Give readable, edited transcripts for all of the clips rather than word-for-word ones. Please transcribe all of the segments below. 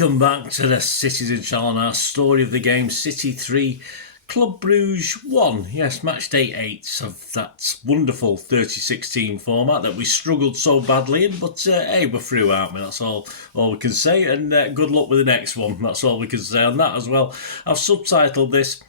Welcome back to the Citizen Channel and our story of the game. City 3, Club Brugge 1. Yes, match day 8 of that wonderful 30-16 format that we struggled so badly in. But hey, we're through, aren't we? That's all we can say. And good luck with the next one. That's all we can say on that as well. I've subtitled this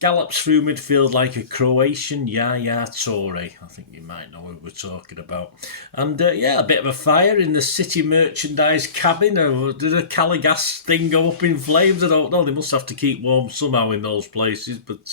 Gallops through midfield like a Croatian Yaya Toure. I think you might know who we're talking about. And a bit of a fire in the City merchandise cabin. Did a Caligas thing go up in flames? I don't know. They must have to keep warm somehow in those places. But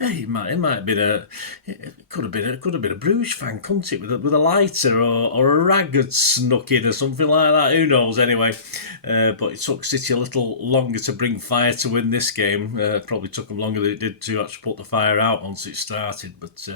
it might have been it could have been a Bruges fan, couldn't it? With a lighter or a rag had snuck in or something like that. Who knows? Anyway, but it took City a little longer to bring fire to win this game. Probably took them longer than it did to actually put the fire out once it started, but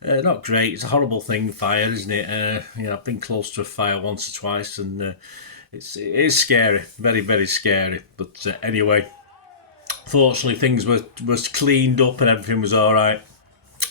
not great. It's a horrible thing, fire, isn't it? I've been close to a fire once or twice, and it is scary, very, very scary. But anyway, fortunately things was cleaned up and everything was all right.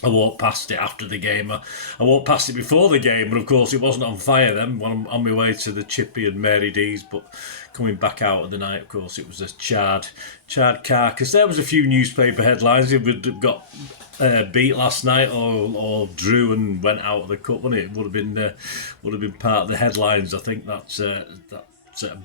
I walked past it after the game. I walked past it before the game, but of course it wasn't on fire then when I'm on my way to the Chippy and Mary D's. But coming back out of the night, of course, it was a charred carcass. There was a few newspaper headlines. It would have got beat last night or drew and went out of the cup, wouldn't it? It would have been part of the headlines. I think that's a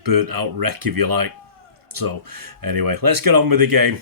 burnt out wreck, if you like. So anyway, let's get on with the game.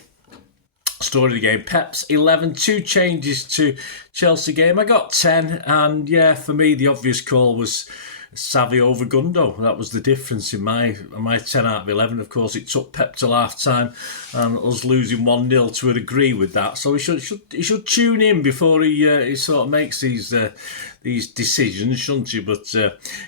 Story of the game. Pep's 11, 2 changes to Chelsea game. I got 10, and for me the obvious call was Savi over Gundo. That was the difference in my 10 out of 11. Of course, it took Pep till half time and us losing 1-0 to agree with that. So he should tune in before he sort of makes these decisions, shouldn't he? But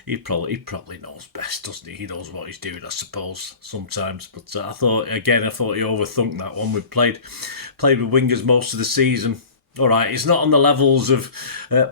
he probably knows best, doesn't he? He knows what he's doing, I suppose, sometimes. But I thought he overthunk that one. We played with wingers most of the season. All right, it's not on the levels of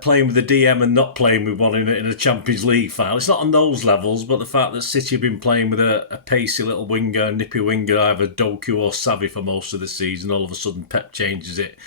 playing with the DM and not playing with one in a Champions League final. It's not on those levels, but the fact that City have been playing with a pacey little winger, a nippy winger, either Doku or Savi for most of the season, all of a sudden Pep changes it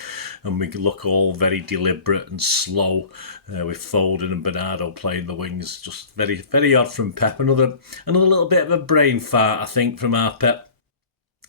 and we look all very deliberate and slow with Foden and Bernardo playing the wings. Just very, very odd from Pep. Another little bit of a brain fart, I think, from our Pep.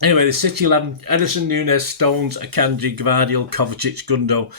Anyway, the City 11, Ederson, Nunes, Stones, Akanji, Gvardiol, Kovacic, Gundo,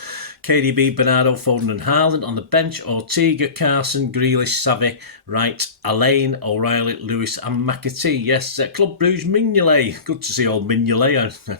KDB, Bernardo, Foden and Haaland. On the bench, Ortega, Carson, Grealish, Savi, Wright, Alain, O'Reilly, Lewis and McAtee. Yes, Club Brugge, Mignolet. Good to see old Mignolet.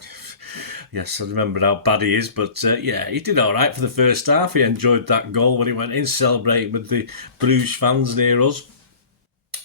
Yes, I remember how bad he is, but he did all right for the first half. He enjoyed that goal when he went in, celebrating with the Bruges fans near us.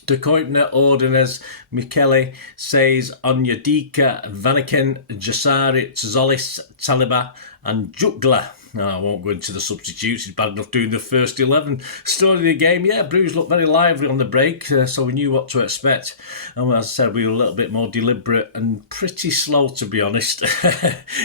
De Kuipner, Ordonez, Michele, Says, Onyedika, Vanaken, Jasaric, Zolis, Taliba and Jutgla. No, I won't go into the substitutes. He's bad enough doing the first 11. Story of the game, Bruges looked very lively on the break, so we knew what to expect. And as I said, we were a little bit more deliberate and pretty slow, to be honest,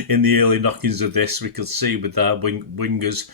in the early knockings of this. We could see with our wingers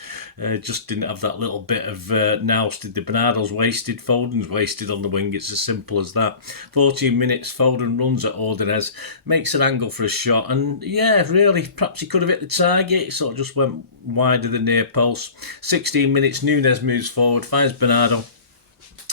just didn't have that little bit of nous. Did the Bernardo's wasted, Foden's wasted on the wing. It's as simple as that. 14 minutes, Foden runs at Ordonez, makes an angle for a shot, and really, perhaps he could have hit the target. It sort of just went wide of the near post. 16 minutes, Nunes moves forward, finds Bernardo,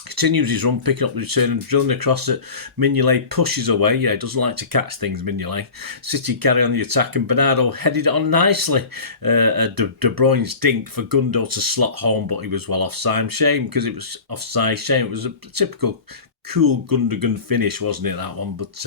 continues his run, picking up the return and drilling across it. Mignolet pushes away. He doesn't like to catch things, Mignolet. City carry on the attack and Bernardo headed it on nicely. De Bruyne's dink for Gundo to slot home, but he was well offside. Shame because it was offside. Shame it was a typical cool Gundogan finish, wasn't it, that one? But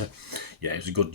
it was a good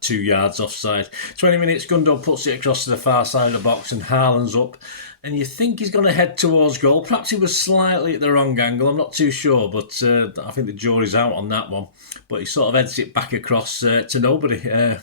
2 yards offside. 20 minutes, Gundo puts it across to the far side of the box and Haaland's up. And you think he's going to head towards goal. Perhaps he was slightly at the wrong angle. I'm not too sure, but I think the jury's out on that one. But he sort of heads it back across to nobody.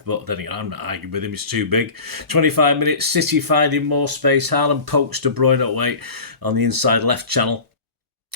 But then again, I'm not arguing with him. He's too big. 25 minutes, City finding more space. Haaland pokes De Bruyne away on the inside left channel.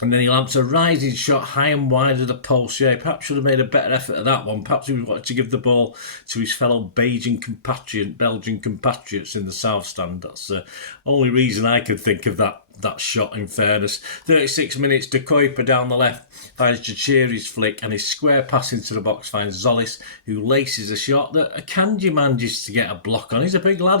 And then he lands a rising shot high and wide of the post. Perhaps should have made a better effort at that one. Perhaps he wanted to give the ball to his fellow Belgian compatriots in the south stand. That's the only reason I could think of that shot, in fairness. 36 minutes, De Kuipner down the left finds Jachiri's flick and his square pass into the box finds Zolis, who laces a shot that Akanji manages to get a block on. He's a big lad,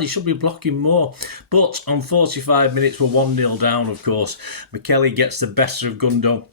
he should be blocking more. But on 45 minutes, we're 1-0 down, of course. Michele gets the better of Gundo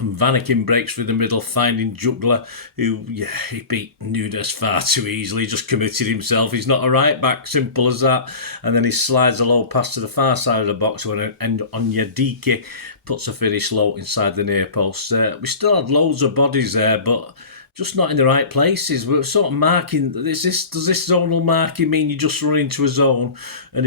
And Vanaken breaks through the middle, finding Juggler, who, he beat Nunes far too easily, just committed himself. He's not a right back, simple as that. And then he slides a low pass to the far side of the box when Onyedike puts a finish low inside the near post. We still had loads of bodies there, but just not in the right places. We're sort of marking. Does this zonal marking mean you just run into a zone and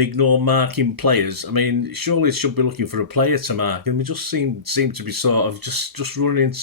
ignore marking players? I mean, surely it should be looking for a player to mark, and we just seem to be sort of just running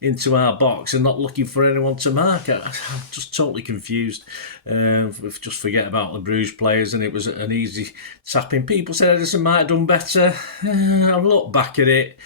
into our box and not looking for anyone to mark. I'm just totally confused. Just forget about the Bruges players, and it was an easy tapping. People said Edison might have done better. I've looked back at it.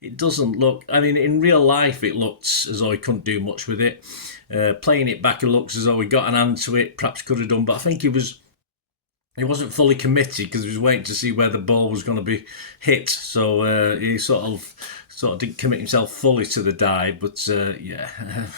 It doesn't look... I mean, in real life, it looked as though he couldn't do much with it. Playing it back, it looks as though he got an hand to it. Perhaps could have done, but I think he wasn't fully committed because he was waiting to see where the ball was going to be hit. So he sort of didn't commit himself fully to the dive. But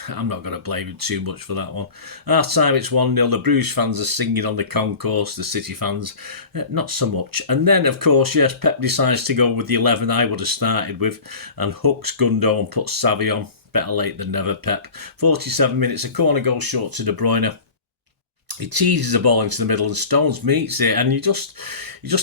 I'm not going to blame him too much for that one. Half time, it's 1-0. The Bruges fans are singing on the concourse. The City fans, not so much. And then, of course, yes, Pep decides to go with the 11 I would have started with, and hooks Gundo and puts Savi on. Better late than never, Pep. 47 minutes, a corner goal short to De Bruyne. He teases the ball into the middle and Stones meets it, and you just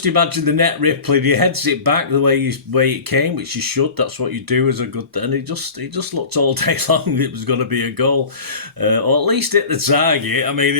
imagine the net rippling. He heads it back the way it came, which you should. That's what you do as a good. And it just looked all day long it was going to be a goal, or at least hit the target. I mean,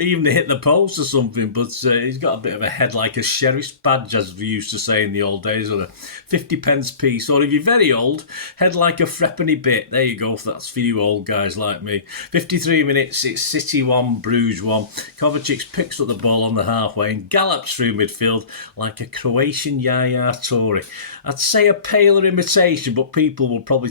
even hit the post or something. But he's got a bit of a head like a sheriff's badge, as we used to say in the old days, or a 50p piece. Or if you're very old, head like a threepenny bit. There you go. That's for you old guys like me. 53 minutes. It's City 1, Bruges 1. Kovacic picks up the ball on the halfway and gallops through midfield like a Croatian Yaya Toure. I'd say a paler imitation, but people will probably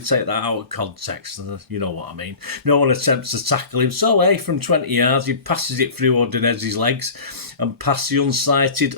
take that out of context. You know what I mean. No one attempts to tackle him. So, from 20 yards, he passes it through Ordinese's legs and past the unsighted,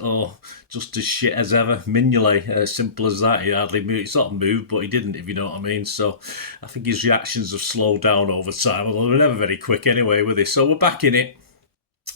just as shit as ever, Mignolet. Simple as that. He hardly moved. He sort of moved, but he didn't, if you know what I mean. So I think his reactions have slowed down over time, although they're never very quick anyway with this. So we're back in it.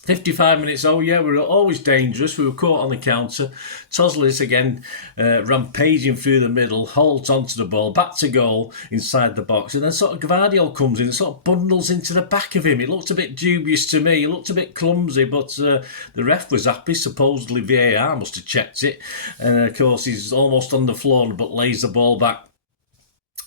55 minutes, we were always dangerous. We were caught on the counter. Toslis again rampaging through the middle, holds onto the ball, back to goal inside the box. And then sort of Gvardiol comes in and sort of bundles into the back of him. It looked a bit dubious to me. It looked a bit clumsy, but the ref was happy. Supposedly VAR must have checked it. And of course, he's almost on the floor but lays the ball back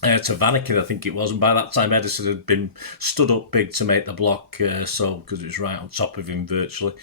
to Vanaken, I think it was, and by that time Edison had been stood up big to make the block, because it was right on top of him virtually.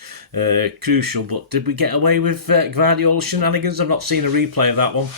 Crucial, but did we get away with Gvardiol shenanigans? I've not seen a replay of that one.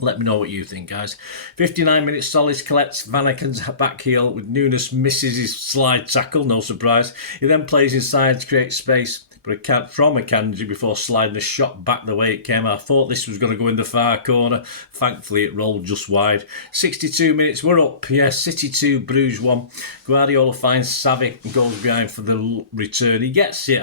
Let me know what you think, guys. 59 minutes, Solis collects Vanaken's back heel with Nunes misses his slide tackle, no surprise. He then plays inside to create space from Akanji before sliding a shot back the way it came. I thought this was going to go in the far corner. Thankfully, it rolled just wide. 62 minutes, we're up. City 2, Bruges 1. Guardiola finds Savi and goes behind for the return. He gets it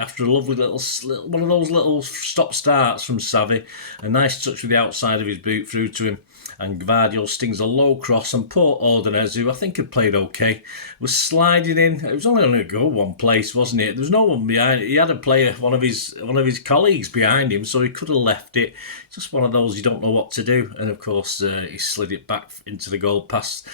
after a lovely little one of those little stop-starts from Savi. A nice touch with the outside of his boot through to him. And Gvardiol stings a low cross, and poor Ordonez, who I think had played okay, was sliding in. It was only going to go one place, wasn't it? There was no one behind it. He had a player, one of his colleagues behind him, so he could have left it. Just one of those you don't know what to do. And of course, he slid it back into the goal past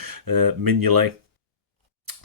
Mignolet.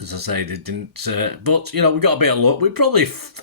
As I say, they didn't. But, we got a bit of luck.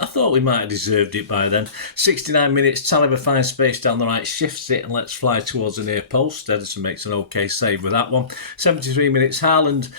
I thought we might have deserved it by then. 69 minutes, Taliba finds space down the right, shifts it and lets fly towards the near post. Edison makes an okay save with that one. 73 minutes, Haaland,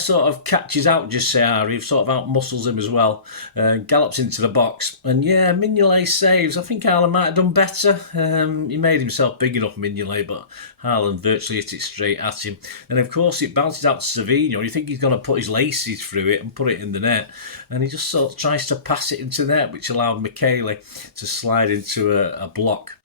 sort of catches out Jassari, sort of out-muscles him as well. Gallops into the box. And Mignolet saves. I think Haaland might have done better. He made himself big enough, Mignolet, but Haaland virtually hit it straight at him. And of course, it bounces out to Savinho. You think he's going to put his laces through it and put it in the net, and he just sort of tries to pass it into the net, which allowed Michele to slide into a block.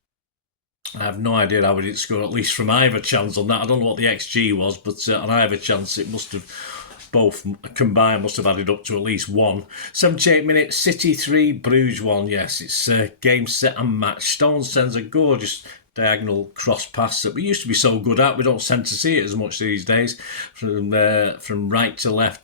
I have no idea how he didn't score, at least from either chance on that. I don't know what the XG was, but on either chance it must have, both combined must have added up to at least one. 78 minutes, City 3, Bruges 1. Yes, it's game, set and match. Stones sends a gorgeous diagonal cross pass that we used to be so good at. We don't tend to see it as much these days, from right to left.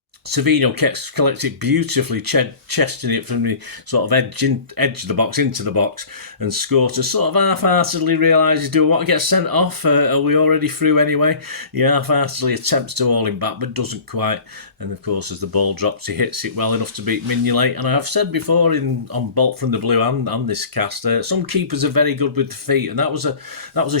Savino collects it beautifully, chesting it from the sort of edge of the box into the box, and Scorter sort of half-heartedly realises, do I want to get sent off? Are we already through anyway? He half-heartedly attempts to haul him back, but doesn't quite. And of course, as the ball drops, he hits it well enough to beat Mignolet. And I've said before on Bolt from the Blue and this cast, some keepers are very good with the feet, and that was a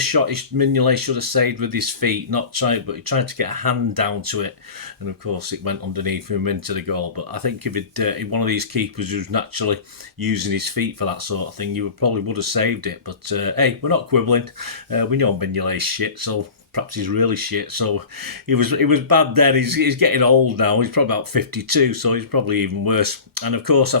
shot Mignolet should have saved with his feet, but he tried to get a hand down to it, and of course it went underneath him into the goal. But I think if one of these keepers who's naturally using his feet for that sort of thing, you probably would have saved it. But hey, we're not quibbling. We know Mignolet's shit, so perhaps he's really shit. So he was bad then. He's getting old now. He's probably about 52, so he's probably even worse. And of course, I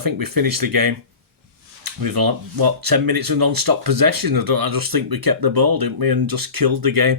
think we finished the game with 10 minutes of non-stop possession. I just think we kept the ball, didn't we, and just killed the game.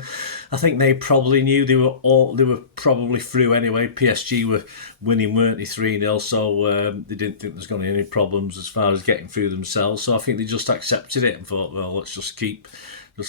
I think they probably knew they were probably through anyway. PSG were winning, weren't they, 3-0, so they didn't think there's going to be any problems as far as getting through themselves. So I think they just accepted it and thought, well, let's just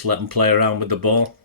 let them play around with the ball.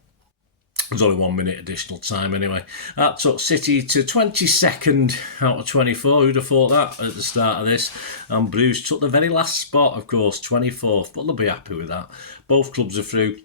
There's only 1 minute additional time anyway. That took City to 22nd out of 24. Who'd have thought that at the start of this? And Bruges took the very last spot, of course, 24th. But they'll be happy with that. Both clubs are through.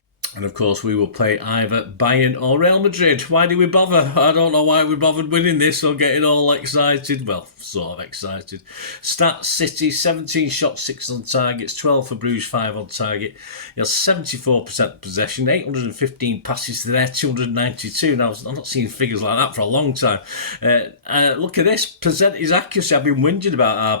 And of course, we will play either Bayern or Real Madrid. Why do we bother? I don't know why we bothered winning this or getting all excited. Well, sort of excited. Stats: City, 17 shots, 6 on targets, 12 for Bruges, 5 on target. He has 74% possession, 815 passes to their 292. Now, I've not seen figures like that for a long time. Look at this. Percentage accuracy. I've been whinging about our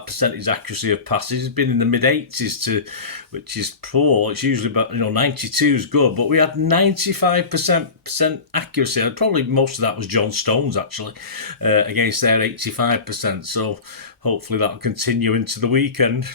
percentage accuracy of passes. It's been in the mid-80s which is poor. It's usually about 92 is good, but we had 95% accuracy. Probably most of that was John Stones actually against their 85%. So hopefully that'll continue into the weekend.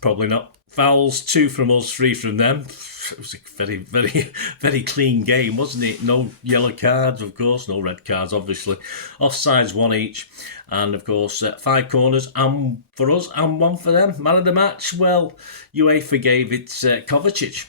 Probably not. Fouls, 2 from us, 3 from them. It was a very, very, very clean game, wasn't it? No yellow cards, of course, no red cards, obviously. Offsides, 1 each. And, of course, 5 corners and for us and 1 for them. Man of the match, well, UEFA gave it Kovacic.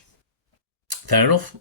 Fair enough.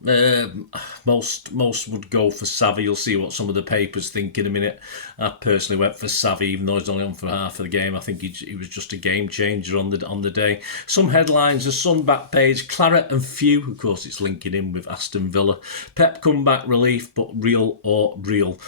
Most would go for Savi. You'll see what some of the papers think in a minute. I personally went for Savi, even though he's only on for half of the game. I think he was just a game changer on the day. Some headlines: the Sun back page, Claret and Few. Of course, it's linking in with Aston Villa. Pep comeback relief, but Real or Bayern.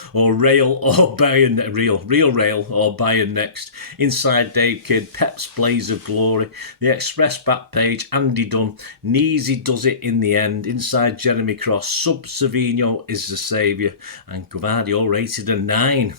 Real Rail or Bayern next. Inside Dave Kidd, Pep's blaze of glory. The Express back page, Andy Dunn. Neasy does it in the end. Inside Jeremy Cross, sub Savinho is the saviour, and Gvardiol rated a 9.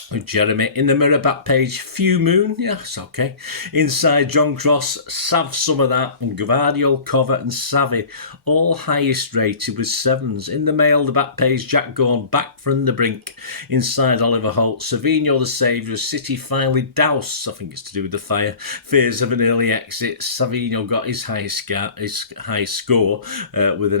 With Jeremy in the mirror back page, Few Moon, yeah, it's okay. Inside John Cross, Sav some of that, and Gvardiol, Cover and Savi, all highest rated with 7s. In the mail, the back page, Jack Gorn back from the brink. Inside Oliver Holt, Savinho the saviour, City finally douse, I think it's to do with the fears of an early exit. Savinho got his highest score with an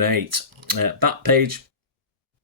8. Back page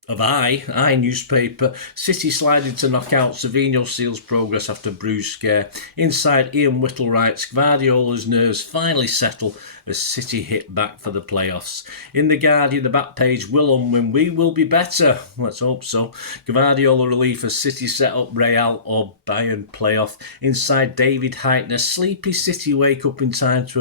of I newspaper, City sliding to knock out, Savinho seals progress after Bruges scare. Inside Ian Whittle writes, Gvardiola's nerves finally settle as City hit back for the playoffs. In the Guardian, the back page, will unwin, we will be better. Let's hope so. Gvardiol relief as City set up Real or Bayern playoff. Inside David Heitner, sleepy City wake up in time to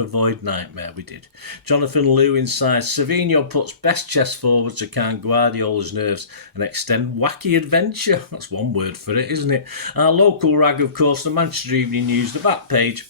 avoid nightmare. We did. Jonathan Liu inside, Savinho puts best chest forward to calm Guardiola's nerves and extend wacky adventure. That's one word for it, isn't it? Our local rag, of course, the Manchester Evening News, the back page,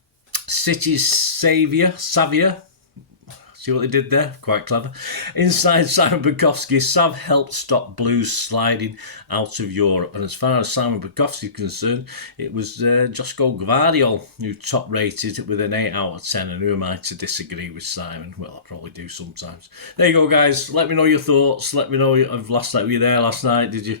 City's saviour, see what they did there? Quite clever. Inside Simon Bukowski, Sav helped stop Blues sliding out of Europe. And as far as Simon Bukowski is concerned, it was Josko Gvardiol who top rated with an 8 out of 10. And who am I to disagree with Simon? Well, I probably do sometimes. There you go, guys. Let me know your thoughts. Let me know of last night. Were you there last night? Did you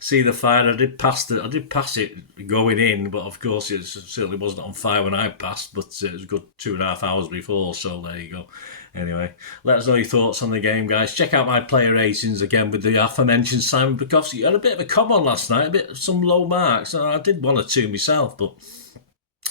see the fire? I did pass it going in, but of course it certainly wasn't on fire when I passed, but it was a good 2.5 hours before, so there you go. Anyway, let us know your thoughts on the game, guys. Check out my player ratings again with the aforementioned Simon Bukowski. I had a bit of a come on last night, some low marks. I did 1 or 2 myself, but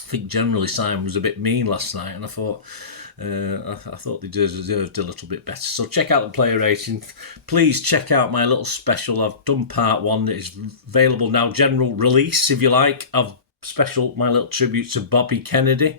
think generally Simon was a bit mean last night, and I thought they deserved a little bit better. So check out the player rating. Please check out my little special. I've done part 1. It is available now, general release if you like. I've special my little tribute to Bobby Kennedy.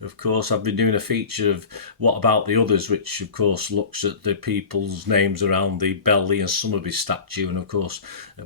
Of course, I've been doing a feature of What About the Others, which of course looks at the people's names around the Belly and Summerby statue, and of course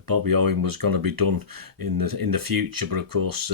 Bobby Owen was going to be done in the future, but of course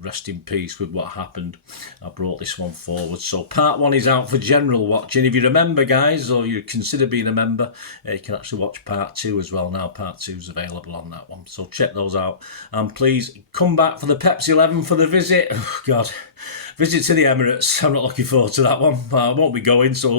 rest in peace with what happened. I brought this one forward. So part 1 is out for general watching. If you remember, guys, or you consider being a member, you can actually watch part 2 as well now. Part 2 is available on that one, so check those out, and please come back for the Pepsi 11 for the visit. Oh God, visit to the Emirates. I'm not looking forward to that one. I won't be going, so at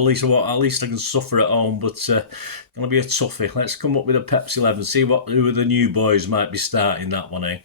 least I can suffer at home. But going to be a toughie. Let's come up with a Pepsi 11. See who of the new boys might be starting that one, eh?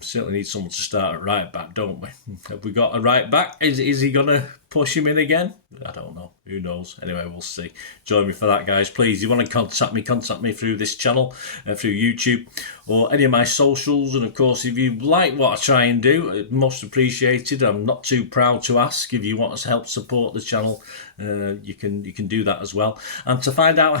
Certainly need someone to start at right back, don't we? Have we got a right back? Is he going to push him in again? I don't know. Who knows? Anyway, we'll see. Join me for that, guys. Please, if you want to contact me through this channel, through YouTube, or any of my socials. And of course, if you like what I try and do, most appreciated. I'm not too proud to ask. If you want us to help support the channel, you can do that as well. And to find out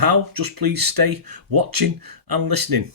how, just please stay watching and listening.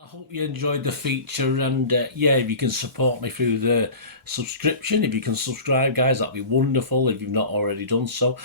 I hope you enjoyed the feature, and yeah, if you can support me through the subscription, if you can subscribe, guys, that'd be wonderful if you've not already done so.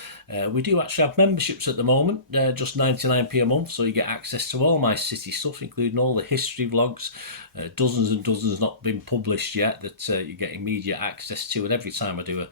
We do actually have memberships at the moment, just 99p a month, so you get access to all my City stuff, including all the history vlogs, dozens and dozens not been published yet, that you get immediate access to, and every time I do a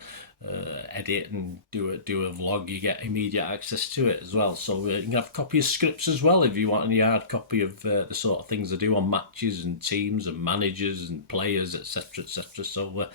edit and do a vlog, you get immediate access to it as well. So you can have a copy of scripts as well if you want any hard copy of the sort of things I do on matches and teams and managers and players, etc, etc. So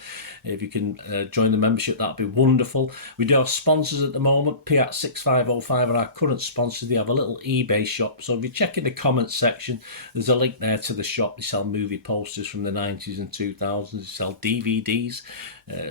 if you can join the membership, that'd be wonderful. We do have sponsors at the moment. Piat6505 are our current sponsor. They have a little eBay shop, so if you check in the comments section, there's a link there to the shop. They sell movie posters from the 90s and 2000s. They sell DVDs,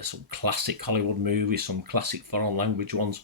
some classic Hollywood movies, some classic foreign language ones.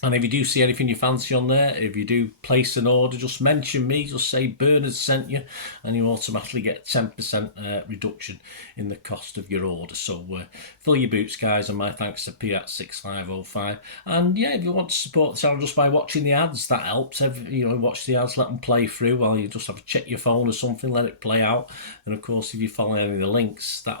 And if you do see anything you fancy on there, if you do place an order, just mention me, just say Bernard sent you, and you automatically get 10% reduction in the cost of your order. So fill your boots, guys, and my thanks to Piat6505. And yeah, if you want to support the channel just by watching the ads, that helps. Watch the ads, let them play through while you just have to check your phone or something, let it play out. And of course, if you follow any of the links, that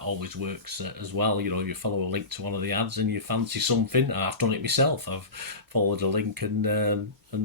always works as well. You follow a link to one of the ads and you fancy something. I've done it myself. I've followed a link and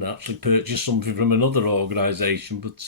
actually purchase something from another organisation, but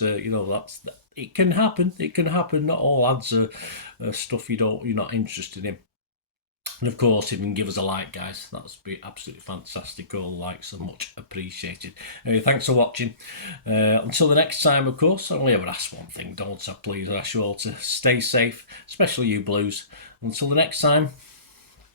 it can happen. It can happen. Not all ads are stuff you're not interested in. And of course, if you can give us a like, guys, that would be absolutely fantastic. All likes are much appreciated. Anyway, thanks for watching. Until the next time, of course, I only ever ask one thing, don't I? Please, I ask you all to stay safe, especially you Blues. Until the next time,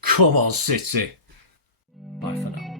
come on, City. Bye for now.